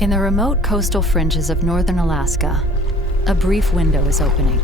In the remote coastal fringes of northern Alaska, a brief window is opening.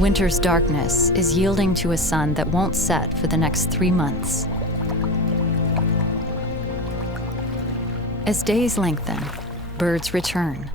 Winter's darkness is yielding to a sun that won't set for the next 3 months. As days lengthen, birds return,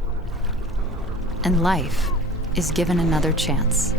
and life is given another chance.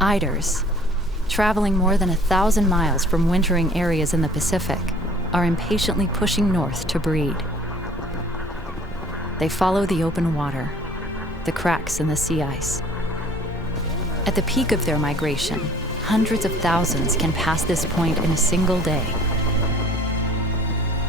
Eiders, traveling more than 1,000 miles from wintering areas in the Pacific, are impatiently pushing north to breed. They follow the open water, the cracks in the sea ice. At the peak of their migration, hundreds of thousands can pass this point in a single day.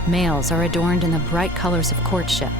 Males are adorned in the bright colors of courtship.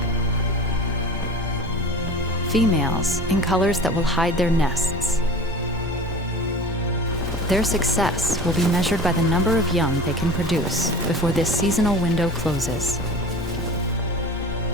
Females in colors that will hide their nests. Their success will be measured by the number of young they can produce before this seasonal window closes.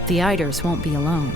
The eiders won't be alone.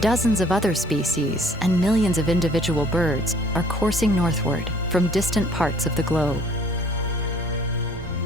Dozens of other species and millions of individual birds are coursing northward from distant parts of the globe,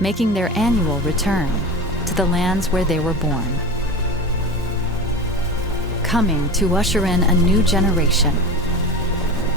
making their annual return to the lands where they were born. Coming to usher in a new generation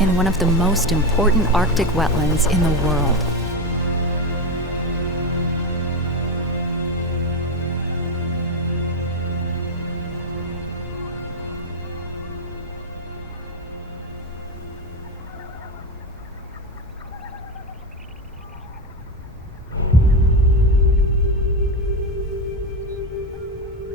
in one of the most important Arctic wetlands in the world.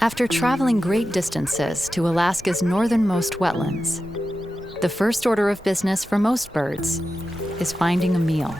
After traveling great distances to Alaska's northernmost wetlands, the first order of business for most birds is finding a meal.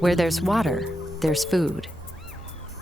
Where there's water, there's food.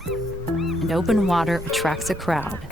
And open water attracts a crowd.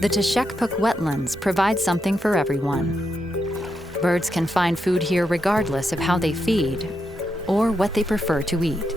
The Teshekpuk Wetlands provide something for everyone. Birds can find food here regardless of how they feed or what they prefer to eat.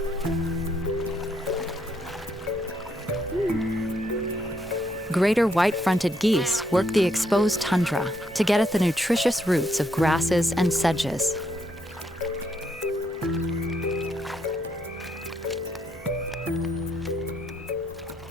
Greater white-fronted geese work the exposed tundra to get at the nutritious roots of grasses and sedges.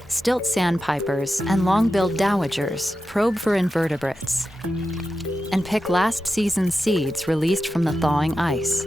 Stilt sandpipers and long-billed dowagers probe for invertebrates and pick last season's seeds released from the thawing ice.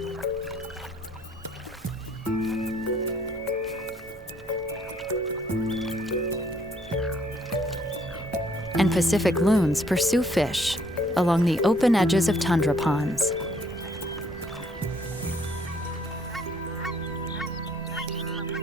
And Pacific loons pursue fish along the open edges of tundra ponds.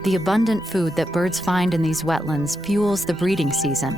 The abundant food that birds find in these wetlands fuels the breeding season.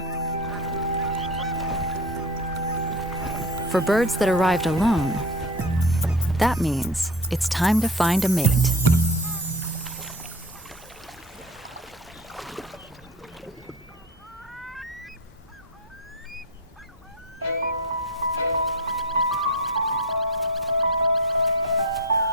For birds that arrived alone, that means it's time to find a mate.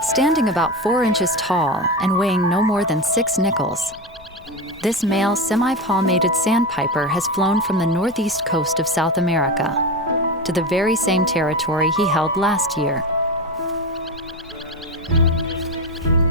Standing about 4 inches tall and weighing no more than 6 nickels, this male semi-palmated sandpiper has flown from the northeast coast of South America to the very same territory he held last year.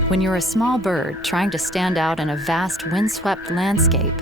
When you're a small bird trying to stand out in a vast windswept landscape,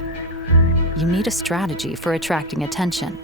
you need a strategy for attracting attention.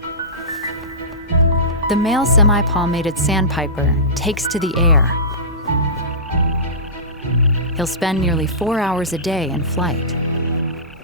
The male semi-palmated sandpiper takes to the air. He'll spend nearly 4 hours a day in flight,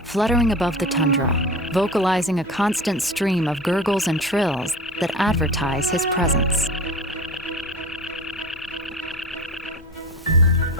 fluttering above the tundra, vocalizing a constant stream of gurgles and trills that advertise his presence.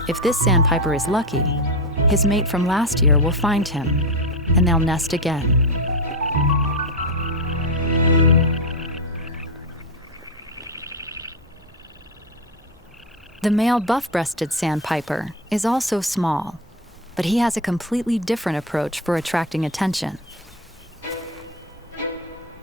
If this sandpiper is lucky, his mate from last year will find him, and they'll nest again. The male buff-breasted sandpiper is also small, but he has a completely different approach for attracting attention.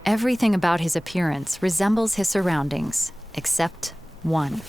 Everything about his appearance resembles his surroundings, except one.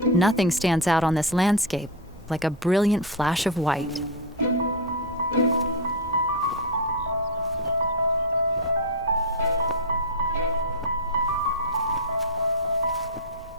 Nothing stands out on this landscape like a brilliant flash of white.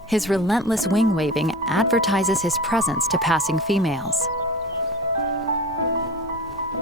His relentless wing waving advertises his presence to passing females.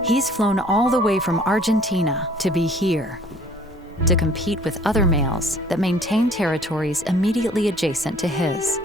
He's flown all the way from Argentina to be here, to compete with other males that maintain territories immediately adjacent to his.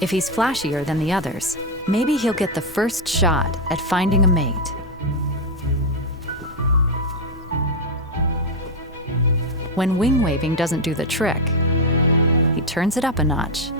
If he's flashier than the others, maybe he'll get the first shot at finding a mate. When wing waving doesn't do the trick, he turns it up a notch.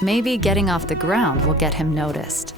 Maybe getting off the ground will get him noticed.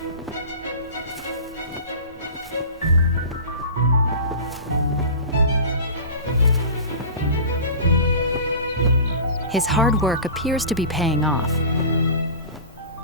His hard work appears to be paying off.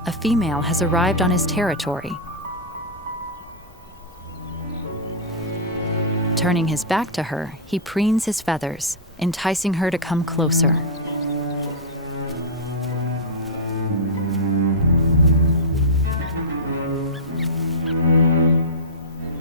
A female has arrived on his territory. Turning his back to her, he preens his feathers, enticing her to come closer.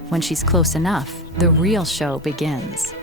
When she's close enough, the real show begins.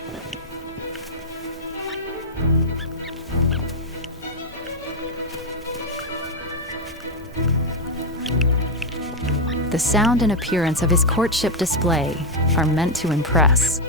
The sound and appearance of his courtship display are meant to impress.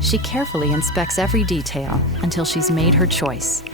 She carefully inspects every detail until she's made her choice.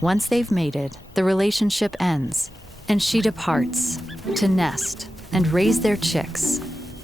Once they've mated, the relationship ends, and she departs to nest and raise their chicks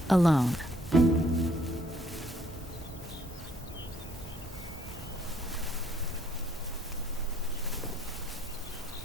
alone.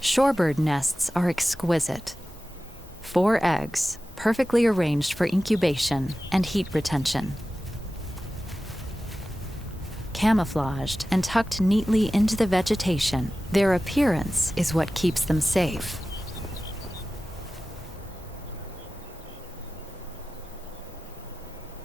Shorebird nests are exquisite. 4 eggs, perfectly arranged for incubation and heat retention. Camouflaged and tucked neatly into the vegetation, their appearance is what keeps them safe.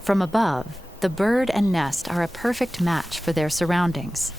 From above, the bird and nest are a perfect match for their surroundings.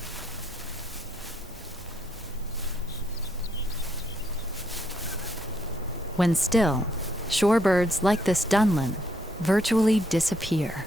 When still, shorebirds like this dunlin virtually disappear.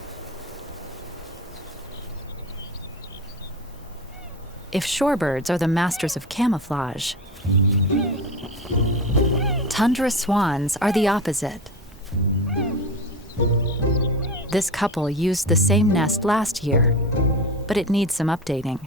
If shorebirds are the masters of camouflage, tundra swans are the opposite. This couple used the same nest last year, but it needs some updating.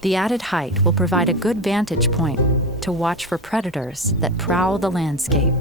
The added height will provide a good vantage point to watch for predators that prowl the landscape.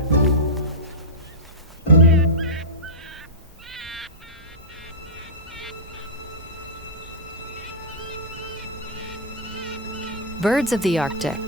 Birds of the Arctic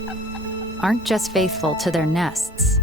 aren't just faithful to their nests.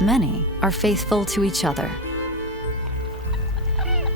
Many are faithful to each other.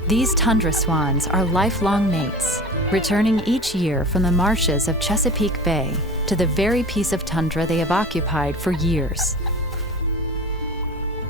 These tundra swans are lifelong mates, returning each year from the marshes of Chesapeake Bay to the very piece of tundra they have occupied for years.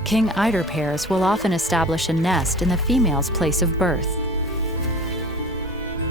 King eider pairs will often establish a nest in the female's place of birth.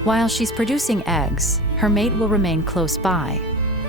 While she's producing eggs, her mate will remain close by,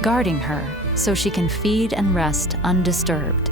guarding her so she can feed and rest undisturbed.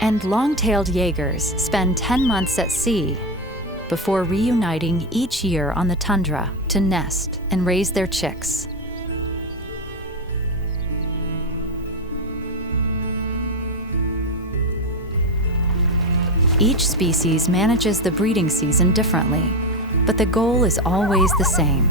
And long-tailed Jaegers spend 10 months at sea before reuniting each year on the tundra to nest and raise their chicks. Each species manages the breeding season differently, but the goal is always the same.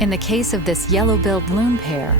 In the case of this yellow-billed loon pair,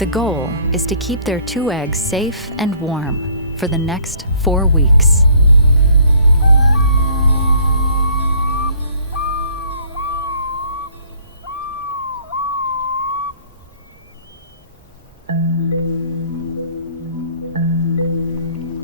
The goal is to keep their 2 eggs safe and warm for the next 4 weeks.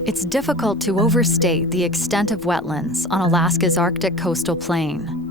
It's difficult to overstate the extent of wetlands on Alaska's Arctic coastal plain.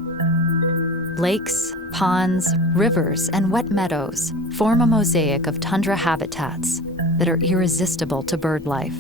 Lakes, ponds, rivers, and wet meadows form a mosaic of tundra habitats that are irresistible to bird life.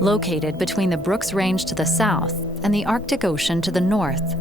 Located between the Brooks Range to the south and the Arctic Ocean to the north,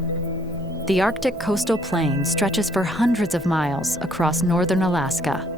the Arctic coastal plain stretches for hundreds of miles across northern Alaska.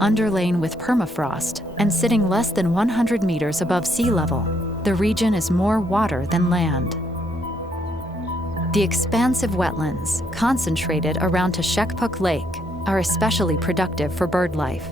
Underlain with permafrost and sitting less than 100 meters above sea level, the region is more water than land. The expansive wetlands, concentrated around Teshekpuk Lake, are especially productive for bird life,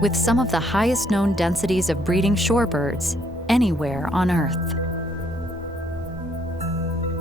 with some of the highest known densities of breeding shorebirds anywhere on Earth.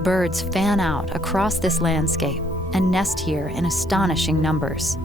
Birds fan out across this landscape and nest here in astonishing numbers.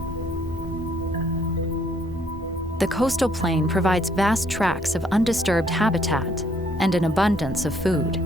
The coastal plain provides vast tracts of undisturbed habitat and an abundance of food.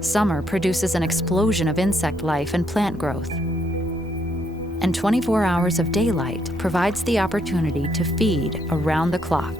Summer produces an explosion of insect life and plant growth. And 24 hours of daylight provides the opportunity to feed around the clock.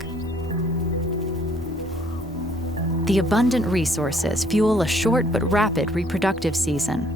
The abundant resources fuel a short but rapid reproductive season,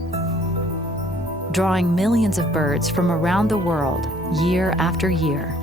drawing millions of birds from around the world year after year.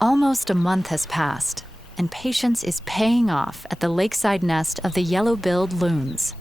Almost a month has passed, and patience is paying off at the lakeside nest of the yellow-billed loons.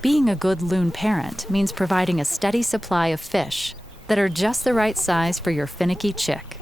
Being a good loon parent means providing a steady supply of fish that are just the right size for your finicky chick.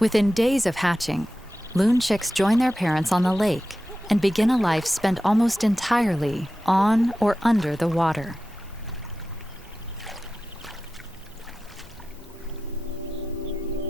Within days of hatching, loon chicks join their parents on the lake and begin a life spent almost entirely on or under the water.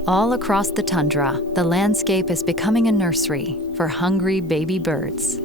All across the tundra, the landscape is becoming a nursery for hungry baby birds.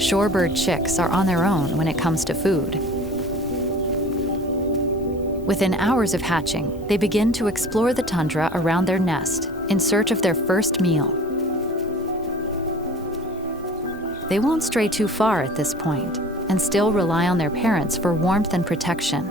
Shorebird chicks are on their own when it comes to food. Within hours of hatching, they begin to explore the tundra around their nest in search of their first meal. They won't stray too far at this point and still rely on their parents for warmth and protection.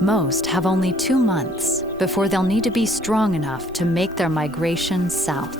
Most have only 2 months before they'll need to be strong enough to make their migration south.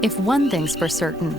If one thing's for certain,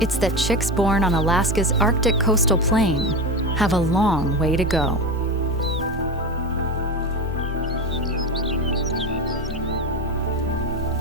it's that chicks born on Alaska's Arctic coastal plain have a long way to go.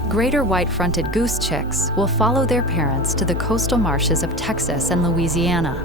Greater white-fronted goose chicks will follow their parents to the coastal marshes of Texas and Louisiana.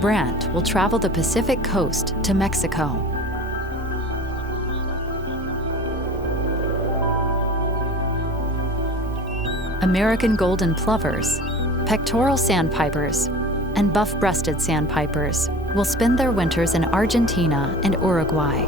Brant will travel the Pacific coast to Mexico. American golden plovers, pectoral sandpipers, and buff-breasted sandpipers will spend their winters in Argentina and Uruguay.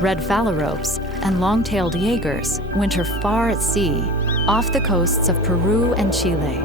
Red phalaropes and long-tailed Jaegers winter far at sea, off the coasts of Peru and Chile.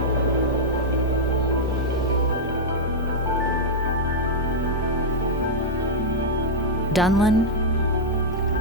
Dunlin,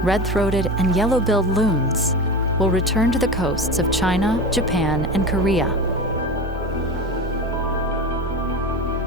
red-throated and yellow-billed loons will return to the coasts of China, Japan, and Korea.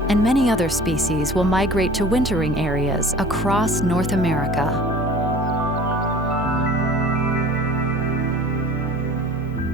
And many other species will migrate to wintering areas across North America.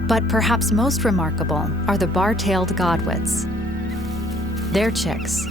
But perhaps most remarkable are the bar-tailed godwits. Their chicks,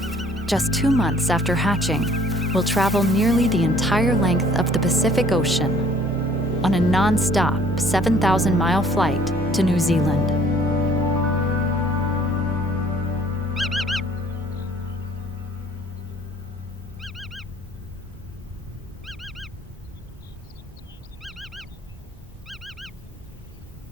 just 2 months after hatching, will travel nearly the entire length of the Pacific Ocean on a non-stop 7,000-mile flight to New Zealand.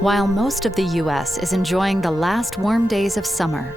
While most of the U.S. is enjoying the last warm days of summer,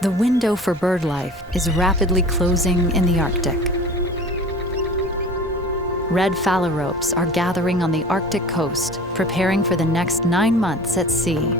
the window for bird life is rapidly closing in the Arctic. Red phalaropes are gathering on the Arctic coast, preparing for the next 9 months at sea.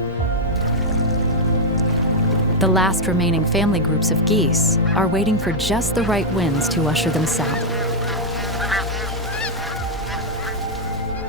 The last remaining family groups of geese are waiting for just the right winds to usher them south.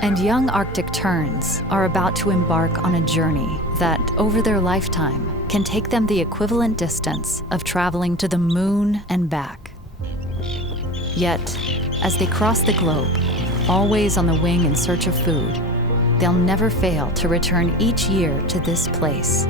And young Arctic terns are about to embark on a journey that, over their lifetime, can take them the equivalent distance of traveling to the moon and back. Yet, as they cross the globe, always on the wing in search of food, they'll never fail to return each year to this place.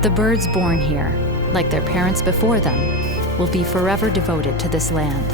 The birds born here, like their parents before them, will be forever devoted to this land.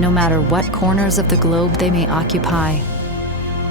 No matter what corners of the globe they may occupy,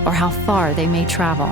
or how far they may travel.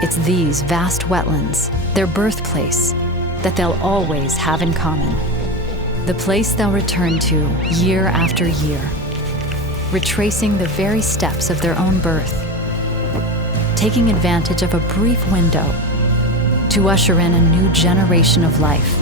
It's these vast wetlands, their birthplace, that they'll always have in common. The place they'll return to year after year, retracing the very steps of their own birth, taking advantage of a brief window to usher in a new generation of life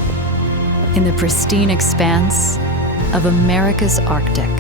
in the pristine expanse of America's Arctic.